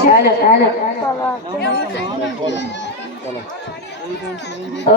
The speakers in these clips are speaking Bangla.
সে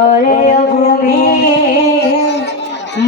ওরে ভূমি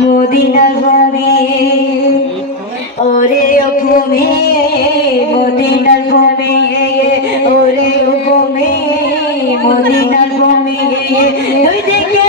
মদিনার ভূমি, ওরে ভূমি মদিনার ভূমি, ওরে ভূমি মদিনার ভূমি। দুই দিকে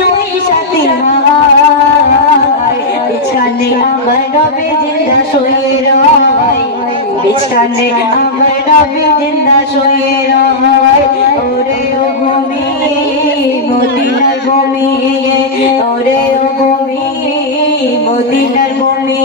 দুই সাথী ভাই, বিছানে আমার নবী জিন্দা শুয়ে রয়, বিছানে আমার নবী জিন্দা শুয়ে রয়। ওরে ভূমি মদিনার ভূমি, ওরে ভূমি মদিনার ভূমি।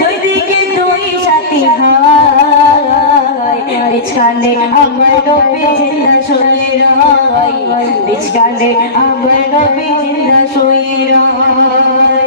দুই দিকে দুই সাথী ভাই, বিছানে আমার নবী জিন্দা শুয়ে রয়, বিছানে আমার নবী জিন্দা শুয়ে রয়।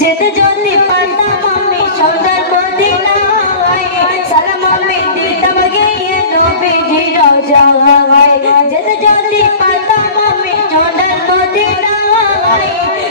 যেতে যদি পারতাম আমি সোনার মদিনায়, সালাম আমি দিতাম গিয়ে নবীজির রওজায়। যেতে যদি পারতাম আমি সোনার মদিনায়,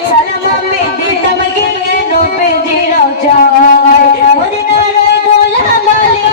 সালাম আমি দিতাম গিয়ে নবীজির রওজায়। মদিনার ধুলাবালি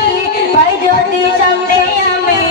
পাই যদি সামনে আমি,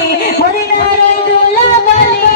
মদিনার ধুলাবালি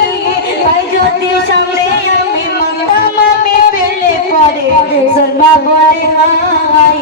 পাই যদি সামনে আমি, মাতাম আমি পেলে পরে সুরমা বলে হাই।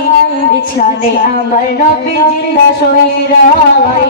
বিছানে আমার নবী জিন্দা শুয়ে রয়,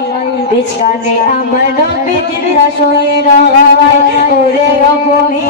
বিছানে আমার নবী জিন্দা শুয়ে রয়। ওরে ভূমি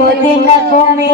মদিনার ভূমি,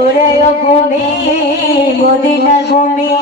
ওরে ভূমি মদিনার ভূমি।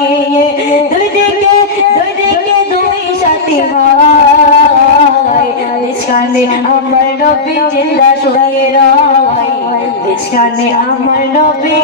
দুই দিকে দুই সাথী ভাই, বিছানে আমার নবী জিন্দা শুয়ে রয়, বিছানে আমার নবী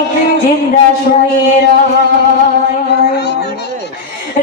জিন্দা শুয়ে রয়।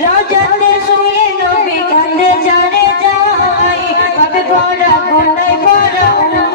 রাজাতে শুয়ে নবী কান্দে জানে যায়, পাবে ভরা গুনায় ভরা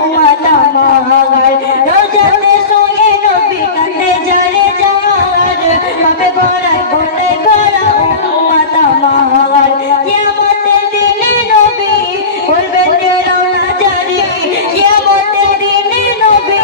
উম্মত আমার। রাজাতে শুয়ে নবী কান্দে জানে যায়, পাবে ভরা গুনায় ভরা উম্মত আমার। কিয়ামতের দিনে নবী করবেন যে রওনা জারি, কিয়ামতের দিনে নবী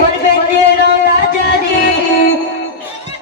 করবেন যে রওনা জারি।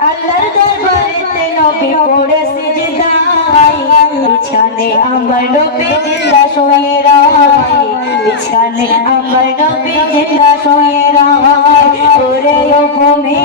আল্লাহর দরবারেতে নবী পড়ে সিজদায়, বিছানে আমার নবী জিন্দা শুয়ে রয়, বিছানে আমার নবী জিন্দা শুয়ে রয়। ওরে ভূমি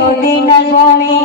মদিনার ভূমি,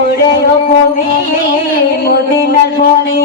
ওরে ভূমি মদিনার ভূমি।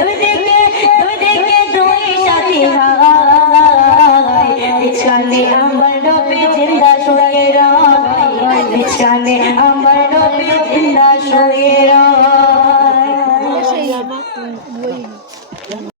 দুই দিকে দুই সাথী ভাই, বিছানে আমার নবী জিন্দা শুয়ে রয়, বিছানে আমার নবী জিন্দা শুয়ে রয়।